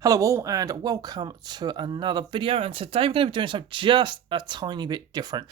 Hello all and welcome to another video, and today we're going to be doing something just a tiny bit different.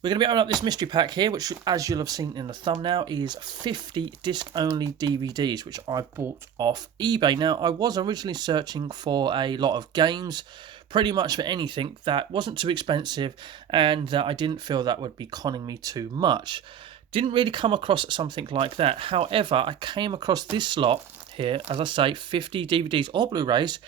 We're going to be opening up this mystery pack here, which as you'll have seen in the thumbnail is 50 disc only DVDs which I bought off eBay. Now I was originally searching for a lot of games, pretty much for anything that wasn't too expensive and that I didn't feel that would be conning me too much. Didn't really come across something like that. However, I came across this lot here, as I say, 50 DVDs or Blu-rays,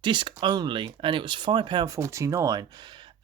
disc only, and it was £5.49,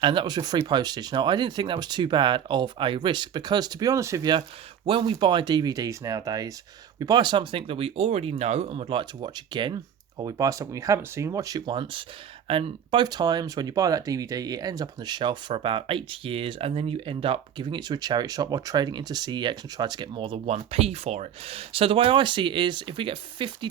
and that was with free postage. Now, I didn't think that was too bad of a risk because, to be honest with you, when we buy DVDs nowadays, we buy something that we already know and would like to watch again, or we buy something we haven't seen, watch it once, and both times when you buy that DVD, it ends up on the shelf for about 8 years, and then you end up giving it to a charity shop or trading into CEX and try to get more than 1p for it. So the way I see it is, if we get 50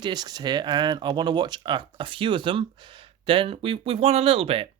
discs here and I want to watch a few of them, then we've won a little bit.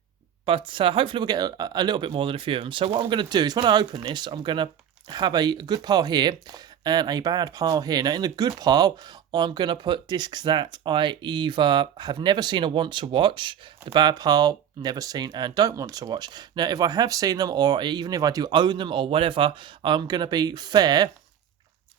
But hopefully we'll get a little bit more than a few of them. So what I'm going to do is when I open this, I'm going to have a good pile here and a bad pile here. Now in the good pile, I'm going to put discs that I either have never seen or want to watch. The bad pile, never seen and don't want to watch. Now if I have seen them, or even if I do own them or whatever, I'm going to be fair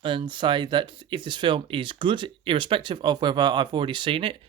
and say that if this film is good, irrespective of whether I've already seen it,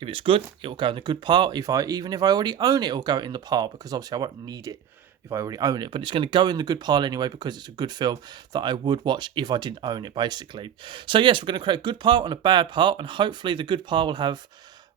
if it's good, it will go in the good pile. Even if I already own it, it will go in the pile, because obviously I won't need it if I already own it. But it's going to go in the good pile anyway, because it's a good film that I would watch if I didn't own it, basically. So yes, we're going to create a good pile and a bad pile, and hopefully the good pile will have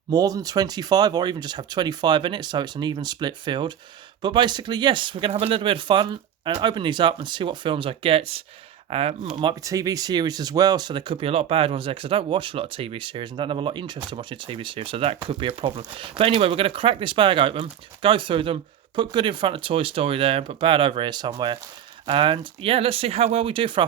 more than 25, or even just have 25 in it, so it's an even split field. But basically, yes, we're going to have a little bit of fun and open these up and see what films I get. Might be TV series as well, so there could be a lot of bad ones there, because I don't watch a lot of TV series and don't have a lot of interest in watching TV series, so that could be a problem. But anyway, we're going to crack this bag open, go through them, put good in front of Toy Story there, and put bad over here somewhere. And yeah, let's see how well we do for our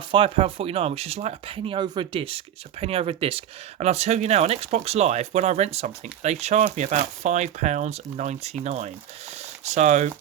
£5.49, which is like a penny over a disc. It's a penny over a disc. And I'll tell you now, on Xbox Live, when I rent something, they charge me about £5.99. So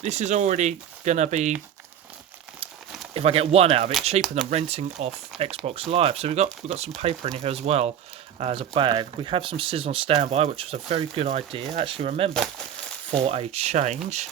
this is already going to be, if I get one out of it, cheaper than renting off Xbox Live. So we've got some paper in here as well as a bag. We have some scissors on standby, which was a very good idea. I actually remembered for a change.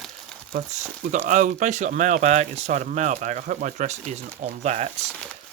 But we basically got a mailbag inside a mailbag. I hope my address isn't on that.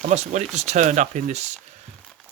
When it just turned up in this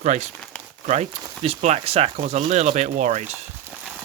this black sack, I was a little bit worried.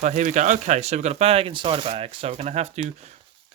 But here we go. Okay, so we've got a bag inside a bag. So we're going to have to,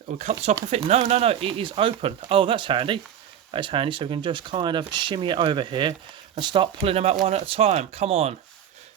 we'll cut the top of it. No, it is open. Oh, that's handy. That's handy, so we can just kind of shimmy it over here and start pulling them out one at a time. Come on.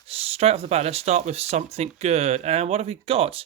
Straight off the bat, let's start with something good. And what have we got?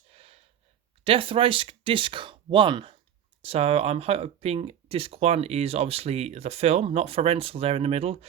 Death Race Disc 1. So I'm hoping Disc 1 is obviously the film, not for rental there in the middle.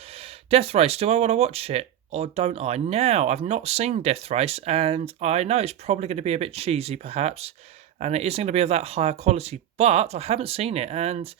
Death Race, do I want to watch it or don't I? Now, I've not seen Death Race, and I know it's probably going to be a bit cheesy perhaps, and it isn't going to be of that higher quality, but I haven't seen it, and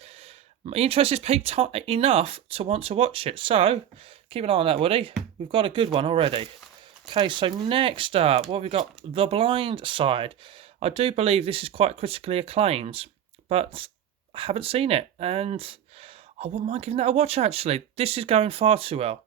my interest is piqued enough to want to watch it. So, keep an eye on that, Woody. We've got a good one already. Okay, so next up, what have we got? The Blind Side. I do believe this is quite critically acclaimed, but I haven't seen it, and I wouldn't mind giving that a watch, actually. This is going far too well.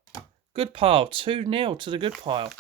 Good pile. 2-0 to the good pile.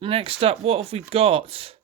Next up, what have we got?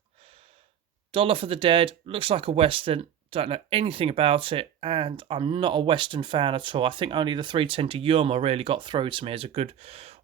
Dollar for the Dead. Looks like a Western. Don't know anything about it, and I'm not a Western fan at all. I think only the 3:10 to Yuma really got through to me as a good,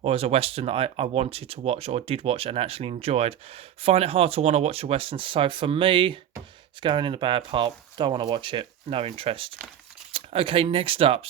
or as a Western that I wanted to watch, or did watch and actually enjoyed. Find it hard to want to watch a Western, so for me, it's going in the bad part. Don't want to watch it. No interest. Okay, next up.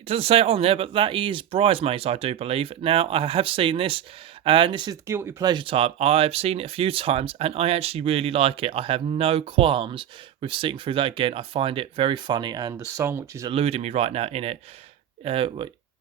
It doesn't say it on there, but that is Bridesmaids, I do believe. Now, I have seen this, and this is guilty pleasure time. I've seen it a few times, and I actually really like it. I have no qualms with sitting through that again. I find it very funny, and the song, which is eluding me right now in it,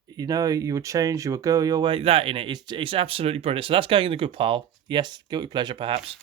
you would change, you would go your way. That in it, it's absolutely brilliant. So that's going in the good pile. Yes, guilty pleasure perhaps.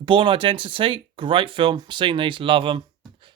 Born Identity, great film. Seen these, love them.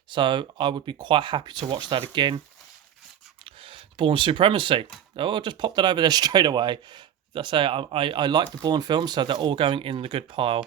So I would be quite happy to watch that again. Bourne Supremacy. Oh, I'll just pop that over there straight away. I say I like the Bourne films, so they're all going in the good pile.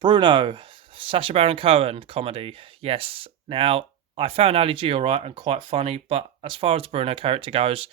Bruno, Sacha Baron Cohen comedy. Yes. Now, I found Ali G alright and quite funny, but as far as the Bruno character goes,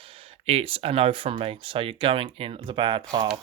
it's a no from me. So you're going in the bad pile.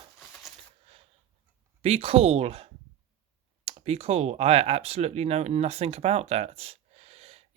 Be Cool. Be Cool. I absolutely know nothing about that.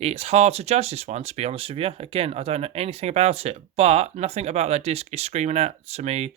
It's hard to judge this one, to be honest with you. Again, I don't know anything about it, but nothing about that disc is screaming out to me,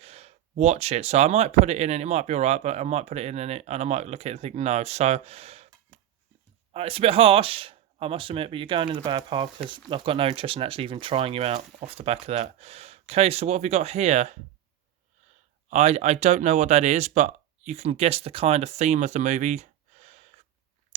watch it. So I might put it in and it might be all right, but I might put it in and I might look at it and think, no. So it's a bit harsh, I must admit, but you're going in the bad pile because I've got no interest in actually even trying you out off the back of that. Okay, so what have we got here? I don't know what that is, but you can guess the kind of theme of the movie.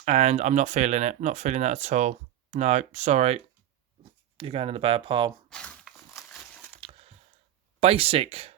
And I'm not feeling it. Not feeling that at all. No, sorry. You're going in the bad pile. Basic.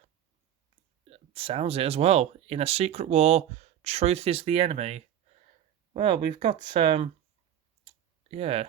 Sounds it as well. In a secret war, truth is the enemy. Well, we've got yeah.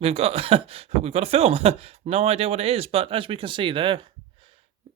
We've got we've got a film. No idea what it is, but as we can see there,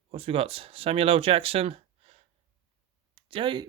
what's we got? Samuel L. Jackson. Yeah,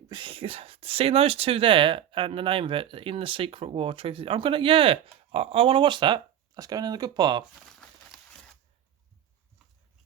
seeing those two there and the name of it, In the Secret War, Truth is... I'm gonna, yeah, I want to watch that. That's going in the good pile.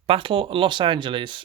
Battle Los Angeles.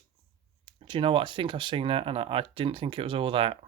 Do you know what? I think I've seen that, and I didn't think it was all that.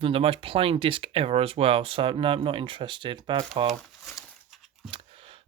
The most plain disc ever as well. So no, not interested. Bad pile.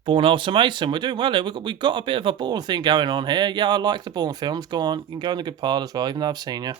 Bourne Ultimatum. We're doing well here. We've got a bit of a Bourne thing going on here. Yeah, I like the Bourne films. Go on, you can go in the good pile as well, even though I've seen you.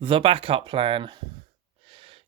The Backup Plan.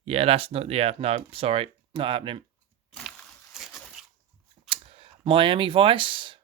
Yeah, that's not... Yeah, no, sorry. Not happening. Miami Vice.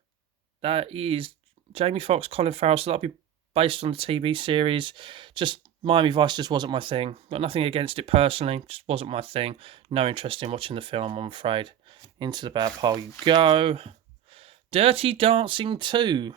That is Jamie Foxx, Colin Farrell. So that'll be based on the TV series. Just Miami Vice just wasn't my thing. Got nothing against it personally. Just wasn't my thing. No interest in watching the film, I'm afraid. Into the bad pile you go. Dirty Dancing 2.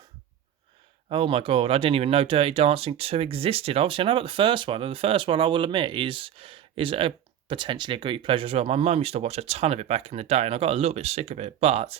Oh my god, I didn't even know Dirty Dancing 2 existed. Obviously, I know about the first one, and the first one, I will admit, is a potentially a guilty pleasure as well. My mum used to watch a ton of it back in the day, and I got a little bit sick of it, but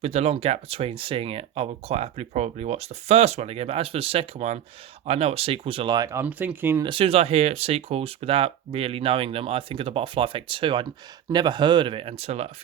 with the long gap between seeing it, I would quite happily probably watch the first one again. But as for the second one, I know what sequels are like. I'm thinking, as soon as I hear sequels without really knowing them, I think of the Butterfly Effect 2. I'd never heard of it until a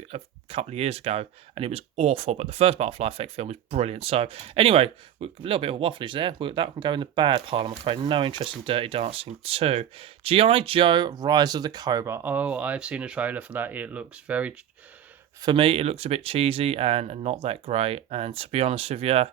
couple of years ago, and it was awful. But the first Butterfly Effect film was brilliant. So anyway, a little bit of wafflage there. That can go in the bad pile, I'm afraid. No interest in Dirty Dancing 2. G.I. Joe, Rise of the Cobra. Oh, I've seen a trailer for that. It looks very... For me, it looks a bit cheesy and not that great. And to be honest with you,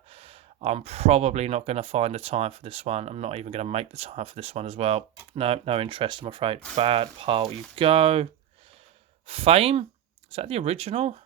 I'm probably not going to find the time for this one. I'm not even going to make the time for this one as well. No interest, I'm afraid. Bad pile you go. Fame? Is that the original?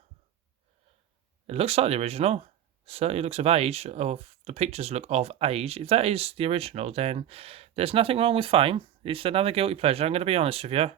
It looks like the original. Certainly looks of age. The pictures look of age. If that is the original, then there's nothing wrong with Fame. It's another guilty pleasure, I'm going to be honest with you.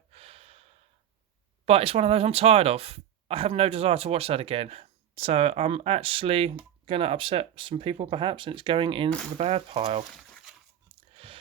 But it's one of those I'm tired of. I have no desire to watch that again. So I'm actually going to upset some people, perhaps, and it's going in the bad pile.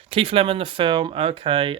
Keith Lemon, the film. Okay,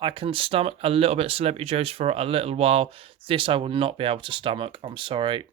I can stomach a little bit of Celebrity Juice for a little while. This I will not be able to stomach. I'm sorry.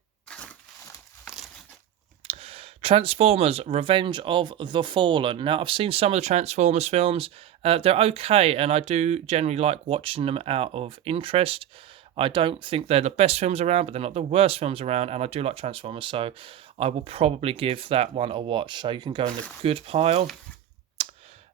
Transformers, Revenge of the Fallen. Now, I've seen some of the Transformers films. They're okay, and I do generally like watching them out of interest. I don't think they're the best films around, but they're not the worst films around, and I do like Transformers, so I will probably give that one a watch. So you can go in the good pile.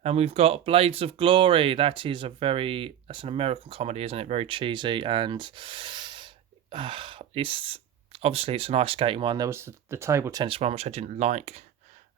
And we've got Blades of Glory. That's an American comedy, isn't it? Very cheesy, and it's an ice skating one. There was the table tennis one, which I didn't like.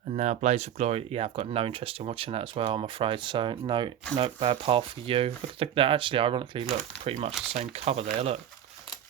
And now Blades of Glory, yeah, I've got no interest in watching that as well, I'm afraid. So no bad pile for you. Look at that, actually, ironically, look, pretty much the same cover there, look.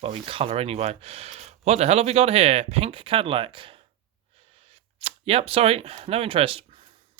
Well, in colour anyway. What the hell have we got here? Pink Cadillac. Yep, sorry, no interest.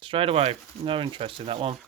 Straight away, no interest in that one.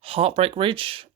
Heartbreak Ridge.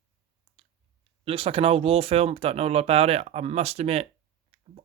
Looks like an old war film, don't know a lot about it. I must admit,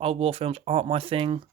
old war films aren't my thing.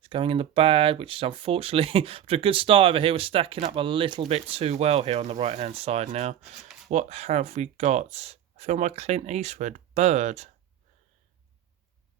It's going in the bad, which is unfortunately, after a good start over here, we're stacking up a little bit too well here on the right-hand side now. What have we got? A film by Clint Eastwood, Bird.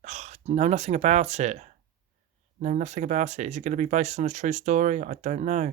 Oh, know nothing about it. Know nothing about it. Is it going to be based on a true story? I don't know.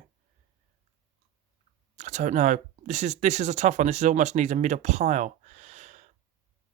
This is a tough one. This almost needs a middle pile.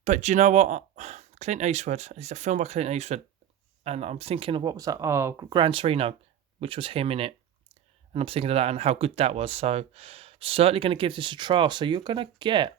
But do you know what? Clint Eastwood. It's a film by Clint Eastwood. And I'm thinking of, what was that? Oh, Gran Torino, which was him in it. And I'm thinking of that and how good that was. So Certainly going to give this a trial. So you're going to get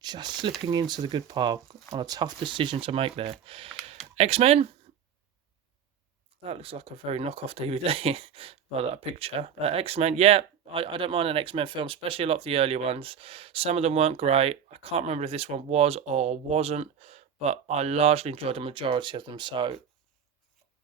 just slipping into the good pile on a tough decision to make there. X-Men. That looks like a very knockoff DVD by that picture. X-Men, yeah, I don't mind an X-Men film, especially a lot of the earlier ones. Some of them weren't great. I can't remember if this one was or wasn't, but I largely enjoyed the majority of them, so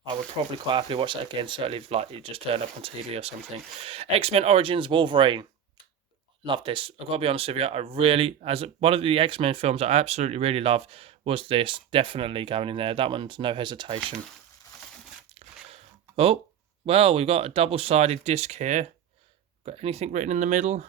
I would probably quite happily watch that again, certainly if like it just turned up on TV or something. X-Men Origins Wolverine. Love this. I've got to be honest with you. I really, as one of the X-Men films I absolutely really loved was this. Definitely going in there. That one's no hesitation. Oh, well, we've got a double-sided disc here. Got anything written in the middle?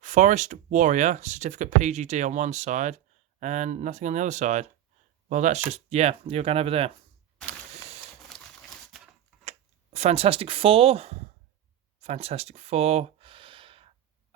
Forest Warrior, certificate PGD on one side, and nothing on the other side. Well, that's just, yeah, you're going over there. Fantastic Four. Fantastic Four.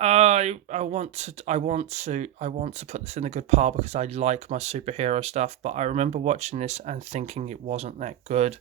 I want to put this in the good pile because I like my superhero stuff, but I remember watching this and thinking it wasn't that good.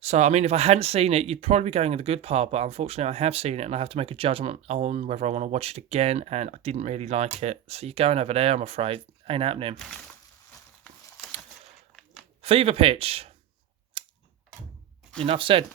So, I mean, if I hadn't seen it, you'd probably be going in the good pile, but unfortunately I have seen it and I have to make a judgment on whether I want to watch it again, and I didn't really like it. So you're going over there, I'm afraid. Ain't happening. Fever Pitch. Enough said.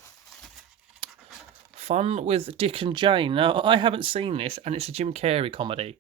Fun with Dick and Jane. Now, I haven't seen this, and it's a Jim Carrey comedy.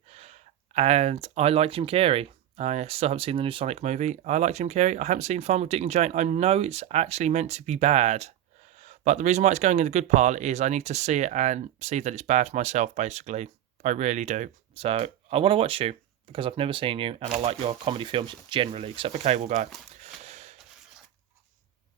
And I like Jim Carrey. I still haven't seen the new Sonic movie. I like Jim Carrey. I haven't seen Fun with Dick and Jane. I know it's actually meant to be bad. But the reason why it's going in the good pile is I need to see it and see that it's bad for myself, basically. I really do. So I want to watch you because I've never seen you, and I like your comedy films generally, except for Cable Guy.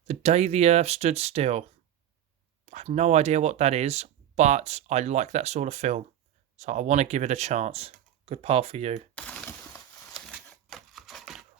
The Day the Earth Stood Still. I have no idea what that is, but I like that sort of film. So I want to give it a chance. Good pile for you.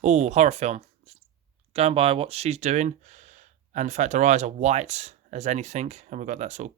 Oh, horror film. Going by what she's doing, and the fact her eyes are white as anything, and we've got that sort of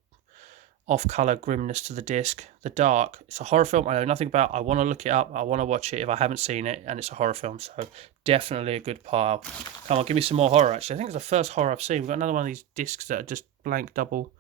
off-colour grimness to the disc. The Dark. It's a horror film I know nothing about. I want to look it up. I want to watch it if I haven't seen it, and it's a horror film, so definitely a good pile. Come on, give me some more horror, actually. I think it's the first horror I've seen. We've got another one of these discs that are just blank double.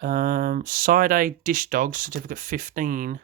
Side A Dish Dogs, certificate 15.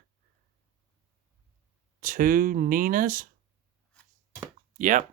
2 Ninas. Yep.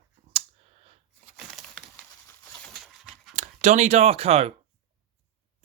Donnie Darko.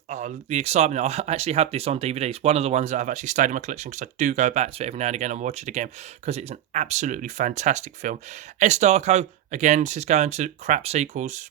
Oh, the excitement. I actually have this on DVD. It's one of the ones that I've actually stayed in my collection because I do go back to it every now and again and watch it again because it's an absolutely fantastic film. S. Darko, again, this is going to crap sequels.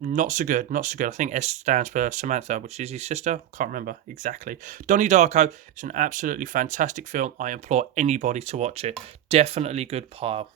Not so good, not so good. I think S stands for Samantha, which is his sister. Can't remember exactly. Donnie Darko, it's an absolutely fantastic film. I implore anybody to watch it. Definitely good pile.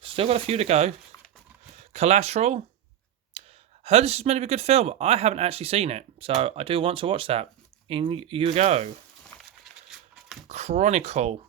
Still got a few to go. Collateral. Heard this is meant to be a good film. I haven't actually seen it, so I do want to watch that. In you go. Chronicle.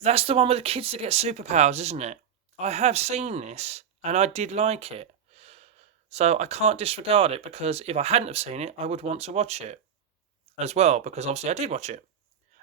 That's the one with the kids that get superpowers, isn't it? I have seen this, and I did like it. So I can't disregard it, because if I hadn't have seen it, I would want to watch it as well, because obviously I did watch it.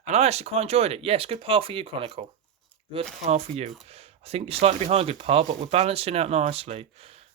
And I actually quite enjoyed it. Yes, good pile for you, Chronicle. Good pile for you. I think you're slightly behind good pile, but we're balancing out nicely.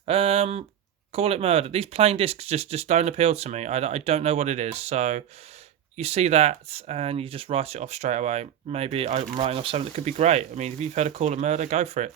Call It Murder. These plain discs just don't appeal to me. I don't know what it is. So you see that and you just write it off straight away. Maybe I'm writing off something that could be great. I mean, if you've heard of Call It Murder, go for it.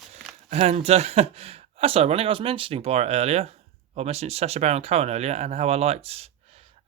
And that's ironic. I was mentioning Borat earlier. I mentioned Sacha Baron Cohen earlier and how I liked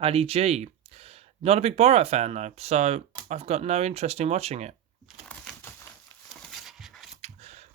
Ali G. Not a big Borat fan though, so I've got no interest in watching it.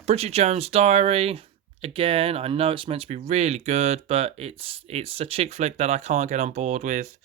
Bridget Jones' Diary. Again, I know it's meant to be really good, but it's a chick flick that I can't get on board with.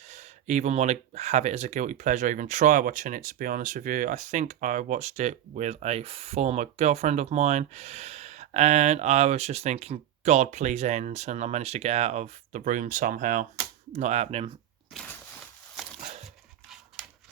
Even want to have it as a guilty pleasure, even try watching it, to be honest with you. I think I watched it with a former girlfriend of mine, and I was just thinking, God, please end. And I managed to get out of the room somehow. Not happening.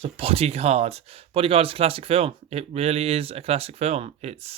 The Bodyguard. Bodyguard is a classic film. It really is a classic film.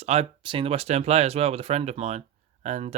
I've seen the West End play as well with a friend of mine. And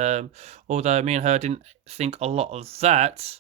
although me and her didn't think a lot of that,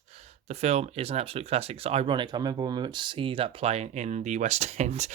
the film is an absolute classic. It's ironic. I remember when we went to see that play in the West End,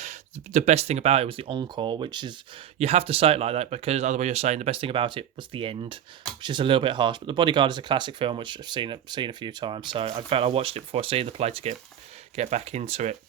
the best thing about it was the encore, which is, you have to say it like that because otherwise you're saying the best thing about it was the end, which is a little bit harsh. But The Bodyguard is a classic film, which I've seen a few times. So in fact, I watched it before seeing the play to get back into it.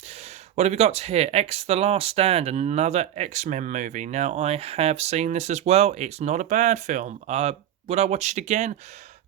What have we got here? X The Last Stand, another X-Men movie. Now, I have seen this as well. It's not a bad film. Would I watch it again?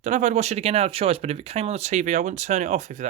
Don't know if I'd watch it again out of choice, but if it came on the TV, I wouldn't turn it off if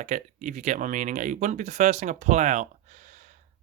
you get my meaning. It wouldn't be the first thing I'd pull out.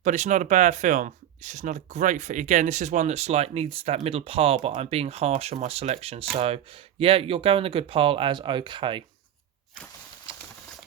But it's not a bad film. It's just not a great film. Again, this is one that's like needs that middle pile, but I'm being harsh on my selection. So, yeah, you'll go in the good pile as okay.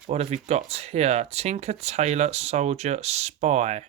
What have we got here? Tinker, Tailor, Soldier, Spy.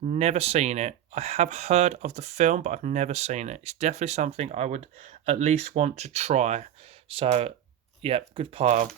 Never seen it. I have heard of the film, but I've never seen it. It's definitely something I would at least want to try. So, yeah, good pile.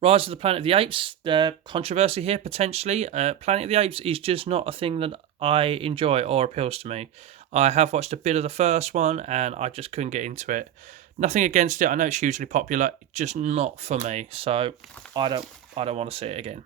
Rise of the Planet of the Apes. Controversy here, potentially. Planet of the Apes is just not a thing that I enjoy or appeals to me. I have watched a bit of the first one, and I just couldn't get into it. Nothing against it. I know it's hugely popular, just not for me. So I don't want to see it again.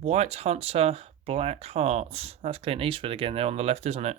White Hunter, Black Hearts. That's Clint Eastwood again there on the left, isn't it?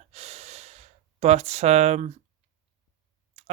But I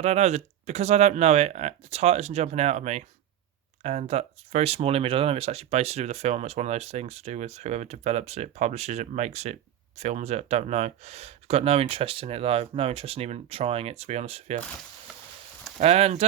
don't know, because I don't know it. The title isn't jumping out at me, and that very small image. I don't know if it's actually based to do with the film. It's one of those things to do with whoever develops it, publishes it, makes it, films it. Don't know. I've got no interest in it though. No interest in even trying it, to be honest with you. And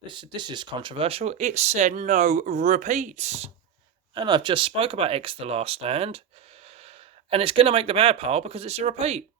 this is controversial. It said no repeats, and I've just spoke about X The Last Stand, and it's going to make the bad pile because it's a repeat.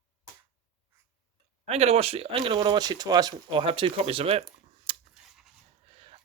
I'm going to want to watch it twice or have 2 copies of it.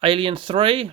Alien 3.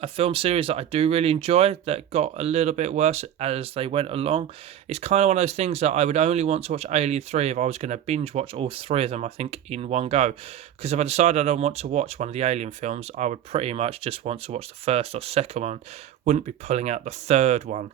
A film series that I do really enjoy that got a little bit worse as they went along. It's kind of one of those things that I would only want to watch Alien 3 if I was going to binge watch all 3 of them, I think, in one go. Because if I decided I don't want to watch one of the Alien films, I would pretty much just want to watch the first or second one. Wouldn't be pulling out the third one.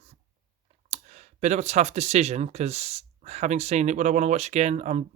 Bit of a tough decision because having seen it, would I want to watch again?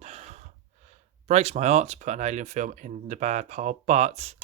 Breaks my heart to put an Alien film in the bad pile, but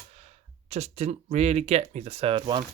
just didn't really get me, the third one.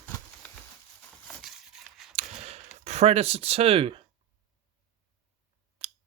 Predator 2.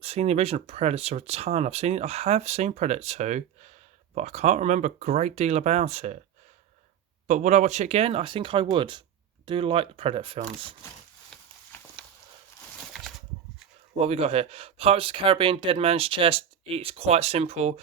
Seen the original Predator a ton. I have seen Predator 2, but I can't remember a great deal about it. But would I watch it again? I think I would. Do like the Predator films. What have we got here? Pirates of the Caribbean, Dead Man's Chest. It's quite simple.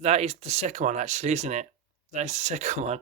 That is the second one, actually, isn't it? That's the second one.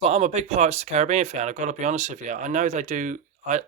But I'm a big Pirates of the Caribbean fan, I've got to be honest with you. I know they do. I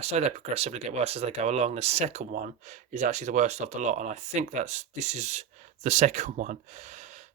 say they progressively get worse as they go along. The second one is actually the worst of the lot, and I think this is the second one.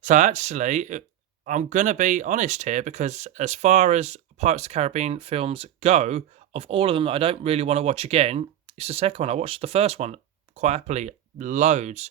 So actually, I'm going to be honest here, because as far as Pirates of the Caribbean films go, of all of them that I don't really want to watch again, it's the second one. I watched the first one quite happily, loads.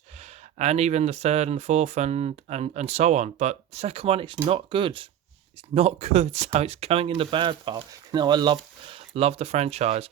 And even the third and the fourth and so on. But the second one, it's not good. It's not good, so it's going in the bad pile. I love the franchise.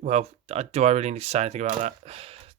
Well, do I really need to say anything about that?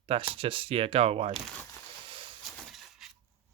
That's just, yeah, go away.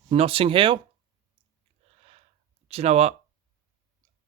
Notting Hill. Do you know what?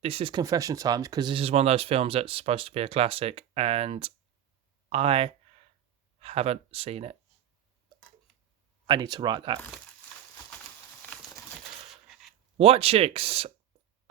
This is confession time, because this is one of those films that's supposed to be a classic, and I haven't seen it. I need to write that. White Chicks.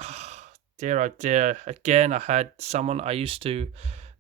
Oh, dear. Again, I had someone I used to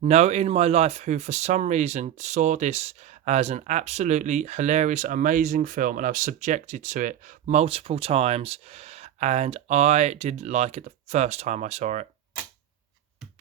know in my life who, for some reason, saw this as an absolutely hilarious, amazing film, and I was subjected to it multiple times, and I didn't like it the first time I saw it.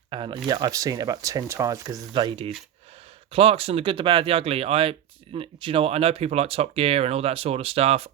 And yeah, I've seen it about 10 times because they did. Clarkson, The Good, the Bad, the Ugly. Do you know what? I know people like Top Gear and all that sort of stuff.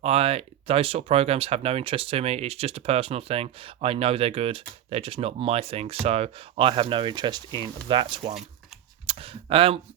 Those sort of programs have no interest to me. It's just a personal thing. I know they're good. They're just not my thing. So I have no interest in that one.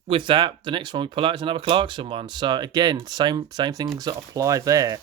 With that, the next one we pull out is another Clarkson one. So again, same things that apply there.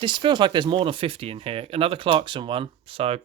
This feels like there's more than 50 in here. Another Clarkson one. So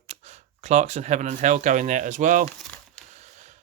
Clarkson, Heaven and Hell go in there as well.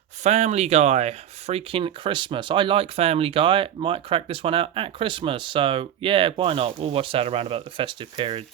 Family Guy. freaking Christmas. I like Family Guy. Might crack this one out at Christmas. So, yeah, why not? We'll watch that around about the festive period.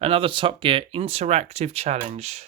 Another Top Gear interactive challenge.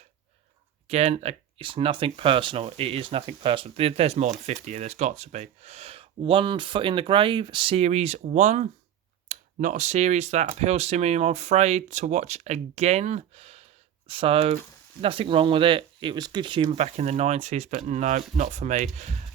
Again, it's nothing personal. It is nothing personal. There's more than 50 here. There's got to be. One Foot in the Grave, Series 1. Not a series that appeals to me, I'm afraid, to watch again. So, nothing wrong with it. It was good humour back in the 90s, but no, not for me.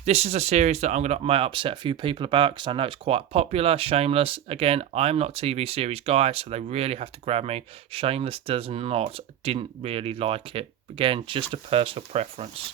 This is a series that might upset a few people about because I know it's quite popular. Shameless. Again, I'm not a TV series guy, so they really have to grab me. Shameless does not. Didn't really like it. Again, just a personal preference.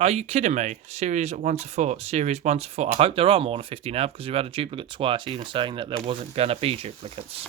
Are you kidding me? Series 1 to 4. Series 1 to 4. I hope there are more than 50 now because we've had a duplicate twice, even saying that there wasn't going to be duplicates.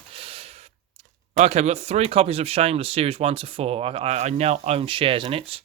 Okay, we've got 3 copies of Shameless Series 1 to 4. I now own shares in it.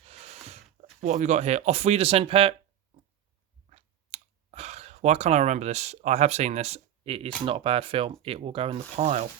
What have we got here? Auf Wiedersehen, Pet. Why can't I remember this? I have seen this. It is not a bad film. It will go in the pile.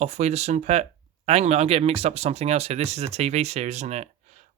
Auf Wiedersehen, Pet. Hang on a minute, I'm getting mixed up with something else here. This is a TV series, isn't it?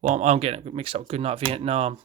Well, I'm getting mixed up with Goodnight Vietnam.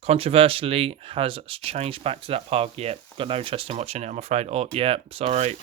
Controversially, has changed back to that pile. Yeah, got no interest in watching it, I'm afraid. Oh, yeah, sorry.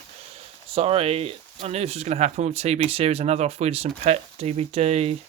Sorry. I knew this was going to happen with TV series. Another Auf Wiedersehen Pet DVD.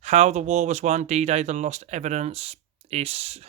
How the War Was Won, D-Day, The Lost Evidence. It's,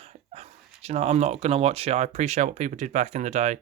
you know, I'm not going to watch it. I appreciate what people did back in the day.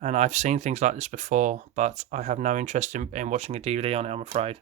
And I've seen things like this before, but I have no interest in watching a DVD on it, I'm afraid.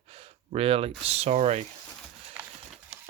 Really sorry.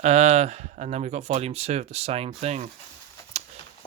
And then we've got volume 2 of the same thing.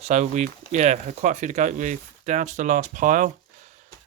So had quite a few to go. We're down to the last pile.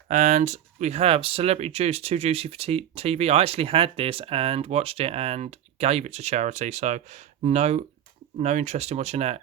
And we have Celebrity Juice, Too Juicy for TV. I actually had this and watched it and gave it to charity. So no interest in watching that,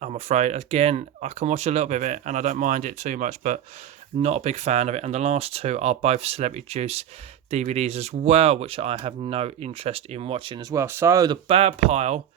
I'm afraid. Again, I can watch a little bit of it and I don't mind it too much, but not a big fan of it. And the last 2 are both Celebrity Juice DVDs as well, which I have no interest in watching as well. So the bad pile,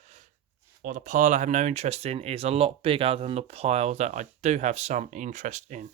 or the pile I have no interest in, is a lot bigger than the pile that I do have some interest in.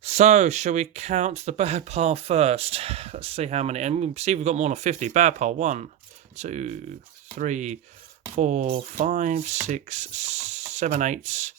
So, shall we count the bad pile first? Let's see how many. And we see we've got more than 50. Bad pile. 1, 2, 3, 4, 5, 6, 7, 8,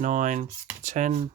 9, 10,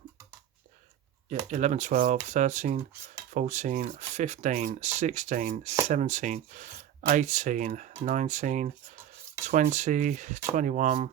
11, 12, 13, 14, 15, 16, 17, 18, 19, 20, 21,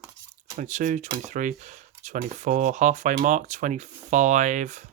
22, 23, 24, halfway mark, 25,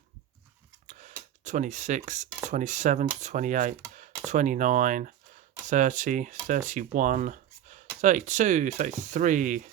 26, 27, 28, 29, 30, 31, 32, 33,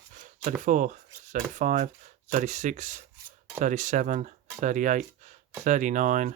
34, 35, 36, 37, 38, 39,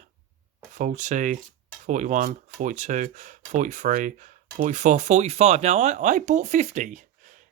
40, 41, 42, 43, 44, 45. Now, I bought 50.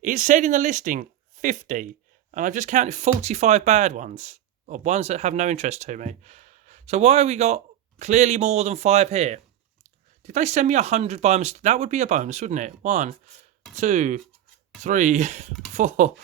It said in the listing 50, and I've just counted 45 bad ones, or ones that have no interest to me. So why have we got clearly more than 5 here? Did they send me 100 by mistake? That would be a bonus, wouldn't it? 1, 2, 3, 4,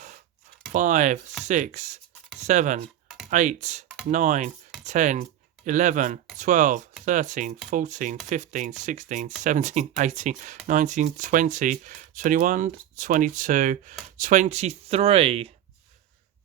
5, 6, 7, 8, 9, 10, 11, 12, 13, 14, 15, 16, 17, 18, 19, 20, 21, 22, 23.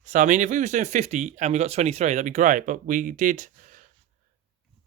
So, I mean, if we was doing 50 and we got 23, that'd be great. But we did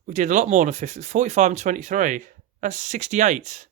a lot more than 50, 45 and 23. That's 68.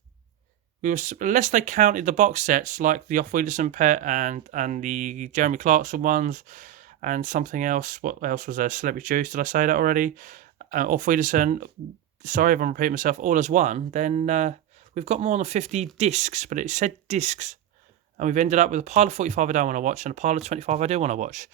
Unless they counted the box sets like the Auf Wiedersehen Pet and the Jeremy Clarkson ones and something else. What else was there? Celebrity Juice. Did I say that already? Auf Wiedersehen. Sorry if I'm repeating myself. All as one. Then we've got more than 50 discs, but it said discs. And we've ended up with a pile of 45 I don't want to watch and a pile of 25 I do want to watch.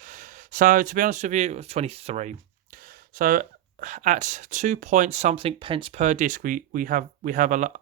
So, to be honest with you, 23. So, at 2 point something pence per disc, we have a lot,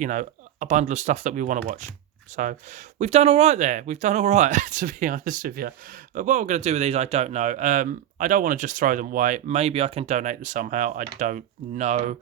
a bundle of stuff that we want to watch. So we've done all right there. We've done all right, to be honest with you. But what we're going to do with these, I don't know. I don't want to just throw them away. Maybe I can donate them somehow. I don't know.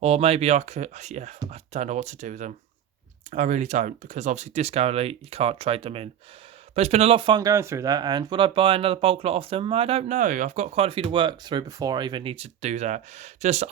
Or maybe I could, I don't know what to do with them. I really don't, because obviously Disco Elite, you can't trade them in. But it's been a lot of fun going through that, and would I buy another bulk lot off them? I don't know. I've got quite a few to work through before I even need to do that.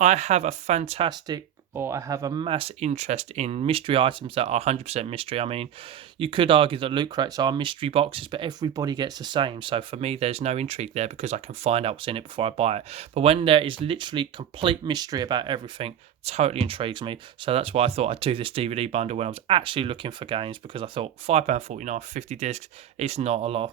I have a fantastic or I have a mass interest in mystery items that are 100% mystery. I mean, you could argue that loot crates are mystery boxes, but everybody gets the same. So for me, there's no intrigue there because I can find out what's in it before I buy it. But when there is literally complete mystery about everything, totally intrigues me. So that's why I thought I'd do this DVD bundle when I was actually looking for games, because I thought £5.49 for 50 discs, it's not a lot of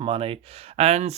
money. And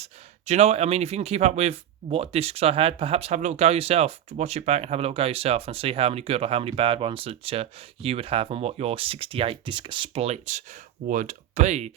do you know what? I mean, if you can keep up with what discs I had, perhaps have a little go yourself. Watch it back and have a little go yourself and see how many good or how many bad ones that you would have and what your 68 disc split would be.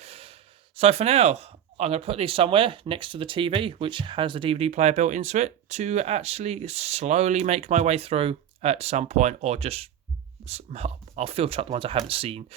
So for now, I'm going to put these somewhere next to the TV, which has the DVD player built into it, to actually slowly make my way through at some point, or just I'll filter out the ones I haven't seen.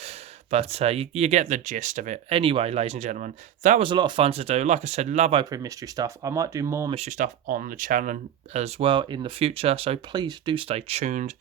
But you get the gist of it. Anyway, ladies and gentlemen, that was a lot of fun to do. Like I said, love opening mystery stuff. I might do more mystery stuff on the channel as well in the future. So please do stay tuned.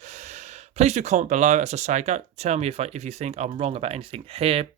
Please do comment below. As I say, go tell me if you think I'm wrong about anything here,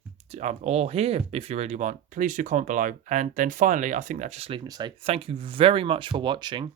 or here if you really want. Please do comment below. And then finally, I think that just leaves me to say thank you very much for watching.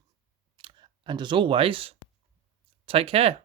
And as always, take care.